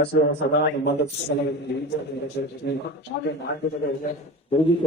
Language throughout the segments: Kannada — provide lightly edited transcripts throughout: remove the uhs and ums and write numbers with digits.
ಆಶೀರ್ವಾದ ಸದಾ ನಿಮ್ಮಲ್ಲಿ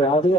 ಯಾವುದೇ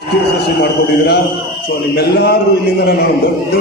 ಸೃಷ್ಟಿ ಮಾಡ್ಕೊಂಡಿದ್ದೀರಾ. ಸೊ ನಿಮ್ಮೆಲ್ಲರೂ ಇಲ್ಲಿಂದ ನಾನು ದೊಡ್ಡ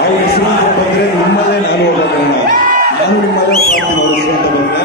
ಅವ್ರ ಹೆಸರು ಅಂತ ಬಂದ್ರೆ ನಿಮ್ಮಲ್ಲೇ ನಾನು ನಿಮ್ಮಲ್ಲೇ ಅವ್ರ ಹೆಸರು ಅಂತ ಬಂದ್ರೆ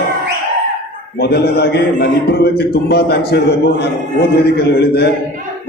ಮೊದಲನೇದಾಗಿ ನಾನು ಇಬ್ಬರು ವ್ಯಕ್ತಿ ತುಂಬಾ ಥ್ಯಾಂಕ್ಸ್ ಹೇಳ್ಬೇಕು. ನಾನು ಓದ್ ವೇದಿಕೆಯಲ್ಲಿ ಹೇಳಿದ್ದೆ,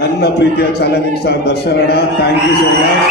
ನನ್ನ ಪ್ರೀತಿಯ ಚಾಲೆಂಜಿಂಗ್ ಸ್ಟಾರ್ ದರ್ಶನ್ ಅಣ್ಣ, ಥ್ಯಾಂಕ್ ಯು ಸೋ ಮಚ್.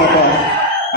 ಪಾಪ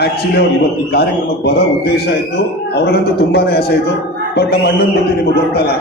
ಆಕ್ಚುಲಿ ಅವ್ರು ಇವತ್ತು ಈ ಕಾರ್ಯಕ್ರಮಕ್ಕೆ ಬರೋ ಉದ್ದೇಶ ಇತ್ತು, ಅವ್ರಿಗಂತೂ ತುಂಬಾನೇ ಆಸೆ ಇತ್ತು. ಬಟ್ ನಮ್ಮ ಅಣ್ಣನ ಬಗ್ಗೆ ನಿಮ್ಗೆ ಗೊತ್ತಲ್ಲ,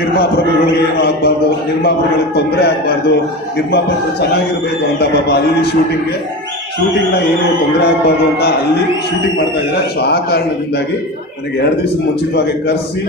ನಿರ್ಮಾಪಕರುಗಳಿಗೆ ಏನೂ ಆಗ್ಬಾರ್ದು, ನಿರ್ಮಾಪಕರಿಗೆ ತೊಂದರೆ ಆಗ್ಬಾರ್ದು, ನಿರ್ಮಾಪಕರು ಚೆನ್ನಾಗಿರ್ಬೇಕು ಅಂತ ಪಾಪ ಅಲ್ಲಿ ಶೂಟಿಂಗ್ನ ಏನೂ ತೊಂದರೆ ಆಗ್ಬಾರ್ದು ಅಂತ ಅಲ್ಲಿ ಶೂಟಿಂಗ್ ಮಾಡ್ತಾ ಇದ್ದಾರೆ. ಸೊ ಆ ಕಾರಣದಿಂದಾಗಿ ನನಗೆ 2 ದಿವಸದ ಮುಂಚಿತವಾಗಿ ಕರೆಸಿ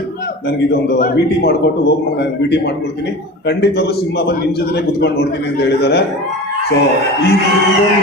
ನನಗೆ ಇದೊಂದು ಟಿ ಮಾಡಿಕೊಟ್ಟು ಹೋಗಿ ನಾನು ಟಿ ಮಾಡ್ಕೊಡ್ತೀನಿ, ಖಂಡಿತವಾಗ್ಲೂ ಸಿನಿಮಾ ಬಂದು ನಿನ್ನ ಜೊತೆ ಕುತ್ಕೊಂಡು ನೋಡ್ತೀನಿ ಅಂತ ಹೇಳಿದ್ದಾರೆ. ಸೊ ಈ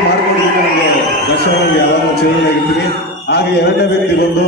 ಮಾಡ್ಕೊಂಡಿದ್ದೀನಿ, ನನಗೆ ದರ್ಶನ ಯಾವಾಗ ಚೆನ್ನಾಗಿರ್ತೀನಿ. ಹಾಗೆ ಎರಡನೇ ವ್ಯಕ್ತಿ ಬಂದು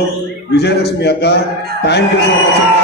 ವಿಜಯಲಕ್ಷ್ಮಿ ಅಕ್ಕ, ಥ್ಯಾಂಕ್ ಯು ಸೊ ಮಚ್ ಅಕ್ಕ.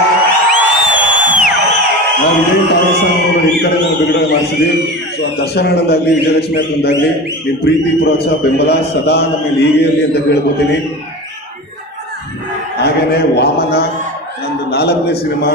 ನಾವು ಇದೇ ಕಾರ್ಯಕ್ರಮವನ್ನು ನಿಮ್ಮ ಕಡೆ ನಾನು ಬಿಡುಗಡೆ ಮಾಡಿಸಿದ್ವಿ. ಸೊ ದರ್ಶನದಾಗಲಿ ವಿಜಯಲಕ್ಷ್ಮಿ ಅಕ್ಕಂದಾಗಲಿ ನಿಮ್ಮ ಪ್ರೀತಿ ಪ್ರೋತ್ಸಾಹ ಬೆಂಬಲ ಸದಾ ನಮ್ಮ ಮೇಲೆ ಹೀಗೆ ಇರಲಿ ಅಂತ ಕೇಳ್ಕೊತೀನಿ. ಹಾಗೇನೆ ವಾಮನ ನಂದು 4ನೇ ಸಿನಿಮಾ,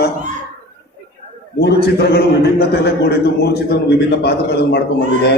3 ಚಿತ್ರಗಳು ವಿಭಿನ್ನತೆಯಲ್ಲೇ ಕೂಡಿದ್ದು, 3 ಚಿತ್ರಗಳು ವಿಭಿನ್ನ ಪಾತ್ರಗಳನ್ನು ಮಾಡ್ಕೊಂಡು ಬಂದಿದೆ.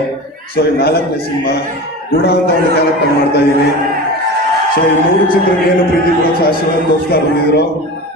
ಸೊ ಈ 4ನೇ ಸಿನಿಮಾ ಗುಣ ಅಂತ ಹೇಳಿ ಕ್ಯಾರೆಕ್ಟರ್ ಮಾಡ್ತಾ ಇದ್ದೀನಿ. ಸೊ ಈ 3 ಚಿತ್ರಕ್ಕೆ ಏನು ಪ್ರೀತಿ ಪ್ರೋತ್ಸಾಹ ಆಶೀರ್ವಾದ ತೋರಿಸ್ತಾ ಬಂದಿದ್ರು,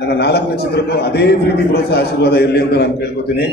ನನ್ನ 4ನೇ ಚಿತ್ರಕ್ಕೂ ಅದೇ ಪ್ರೀತಿ ಪ್ರೋತ್ಸಾಹ ಆಶೀರ್ವಾದ ಇರಲಿ ಅಂತ ನಾನು ಕೇಳ್ಕೊತೀನಿ.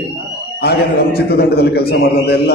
ಹಾಗೆ ನಮ್ಮ ಚಿತ್ರತಂಡದಲ್ಲಿ ಕೆಲಸ ಮಾಡಿದಂತೆ ಎಲ್ಲ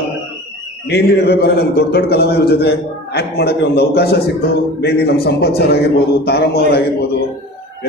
ಮೇನ್ಲಿ ಹೇಳ್ಬೇಕಾದ್ರೆ ನಮ್ಗೆ ದೊಡ್ಡ ಕಲಾವಿದರ ಜೊತೆ ಆಕ್ಟ್ ಮಾಡೋಕ್ಕೆ ಒಂದು ಅವಕಾಶ ಸಿಕ್ತು. ಮೇನ್ಲಿ ನಮ್ಮ ಸಂಪತ್ ಸರ್ ಆಗಿರ್ಬೋದು, ತಾರಮ್ಮ ಅವರಾಗಿರ್ಬೋದು,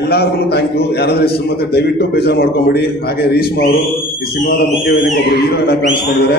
ಎಲ್ಲರಿಗೂ ಥ್ಯಾಂಕ್ ಯು. ಯಾರಾದ್ರೂ ಈ ಸಿನಿಮಾ ದಯವಿಟ್ಟು ಬೇಜಾರು ಮಾಡ್ಕೊಂಬಿಡಿ. ಹಾಗೆ ರೇಷ್ಮಾ ಅವರು ಈ ಸಿನಿಮಾದ ಮುಖ್ಯ ವೇದಿಕೆ ಒಬ್ಬರು ಹೀರೋಯಿನ್ ಆಗಿ ಕಾಣಿಸ್ಕೊಂಡಿದ್ದಾರೆ.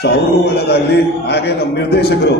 ಸೊ ಅವ್ರಿಗೂ ಒಳ್ಳೇದಾಗಲಿ. ಹಾಗೆ ನಮ್ಮ ನಿರ್ದೇಶಕರು,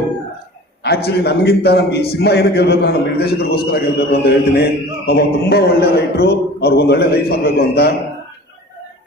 ಆಕ್ಚುಲಿ ನನಗಿಂತ ನಮ್ಗೆ ಈ ಸಿನಿಮಾ ಏನಕ್ಕೆ ಗೆಲ್ಬೇಕು, ನಮ್ಮ ನಿರ್ದೇಶಕರಿಗೋಸ್ಕರ ಗೆಲ್ಬೇಕು ಅಂತ ಹೇಳ್ತೀನಿ. ಒಬ್ಬ ತುಂಬಾ ಒಳ್ಳೆ ರೈಟ್ರು, ಅವ್ರಿಗೊಂದು ಒಳ್ಳೆ ಲೈಫ್ ಆಗಬೇಕು ಅಂತ.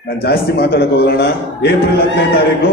ನಾನು ಜಾಸ್ತಿ ಮಾತಾಡಕ್ಕೆ ಹೋಗೋಣ. ಏಪ್ರಿಲ್ 10ನೇ ತಾರೀಕು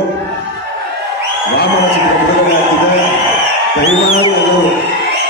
ವಾಮನ ಚಿತ್ರ ಬಿಡುಗಡೆ ಆಗ್ತಿದೆ. ದಯಮಾಡಿ ಎಲ್ಲರೂ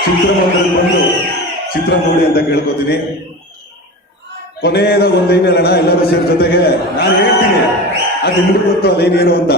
ಚಿತ್ರಮಂದಿರದಲ್ಲಿ ಬಂದು ಚಿತ್ರ ನೋಡಿ ಅಂತ ಕೇಳ್ಕೊತೀನಿ. ಕೊನೆಯದಾಗ ಒಂದು ಲೈನ್ ಹೇಳೋಣ ಎಲ್ಲರೂ ಸೇರಿ ಜೊತೆಗೆ. ನಾನು ಹೇಳ್ತೀನಿ, ಅದು ನಿಮ್ಗೆ ಗೊತ್ತು ಲೈನ್ ಏನು ಅಂತ.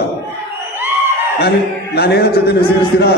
ನಾನೇನೋ ಜೊತೆ ನೀವು ಸೇರಿಸ್ತೀರಾ?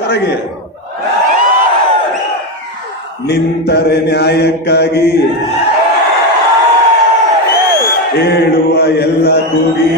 ಹೊರಗೆ ನಿಂತರೆ ನ್ಯಾಯಕ್ಕಾಗಿ ಹೇಳುವ ಎಲ್ಲ ಕೂಗಿ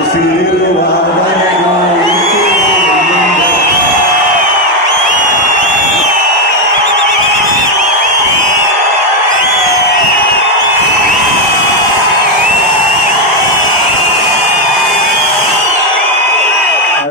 ಉಸಿರುವ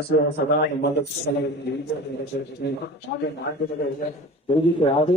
ಆಶೀರ್ವಾದ ಸದಾ ನಿಮ್ಮಲ್ಲಿ ಯಾವುದೇ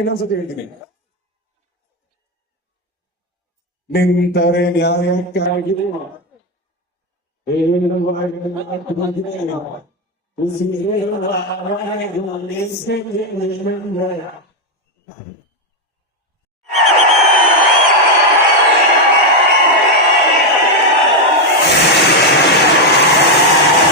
ಇನ್ನೊಂದ್ಸತಿ ಹೇಳ್ತೀನಿ. ನಿಂತರೆ ನ್ಯಾಯಕ್ಕಾಗಿ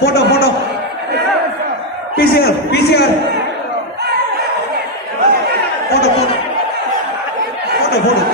photo photo PCR photo photo photo photo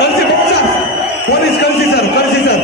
ಕಳಿಸಿ ಸರ್, ಪೊಲೀಸ್ ಕಳಿಸಿ ಸರ್.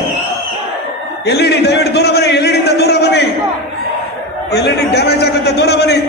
ಎಲ್ಇಡಿ ದಯವಿಟ್ಟು ದೂರ ಬನ್ನಿ, ಎಲ್ಇಡಿಯಿಂದ ದೂರ ಬನ್ನಿ, ಎಲ್ಇಡಿ ಡ್ಯಾಮೇಜ್ ಆಗುತ್ತೆ, ದೂರ ಬನ್ನಿ.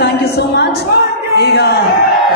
Thank you so much. ಈಗ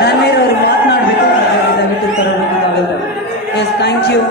ಧನ್ವೀರ್ ಅವರು ಮಾತನಾಡಬೇಕು, ದಯವಿಟ್ಟು ತರಬೇಕು ತಾವೆಲ್ಲ. Yes, thank you.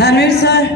Dhanveer sir,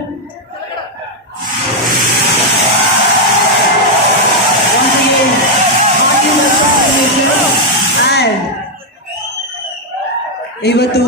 ಇವತ್ತು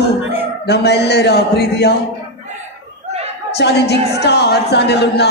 ನಮ್ಮೆಲ್ಲರ ಪ್ರೀತಿಯ ಚಾಲೆಂಜಿಂಗ್ ಸ್ಟಾರ್ ಸ್ಯಾಂಡಲ್ವುಡ್ನ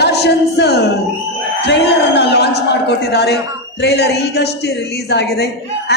ದರ್ಶನ್ ಸರ್ ಟ್ರೈಲರ್ ಅನ್ನ ಲಾಂಚ್ ಮಾಡಿಕೊಟ್ಟಿದ್ದಾರೆ. ಟ್ರೈಲರ್ ಈಗಷ್ಟೇ ರಿಲೀಸ್ ಆಗಿದೆ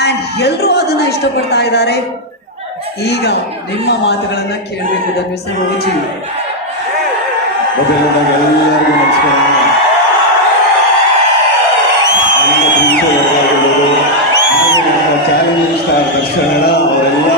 ಅಂಡ್ ಎಲ್ಲರೂ ಅದನ್ನ ಇಷ್ಟಪಡ್ತಾ ಇದ್ದಾರೆ. ಈಗ ನಿಮ್ಮ ಮಾತುಗಳನ್ನ ಕೇಳಬೇಕು ಧನ್ವೀರ್ ಸರ್. ಹೋಗಿ ಮೊದಲನೇದಾಗಿ ಎಲ್ಲರಿಗೂ ನಮಸ್ಕಾರ. ಚಾಲೆಂಜಿಂಗ್ ಸ್ಟಾರ್ ದರ್ಶನ ಅವರೆಲ್ಲ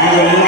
ನೀವೆಲ್ಲ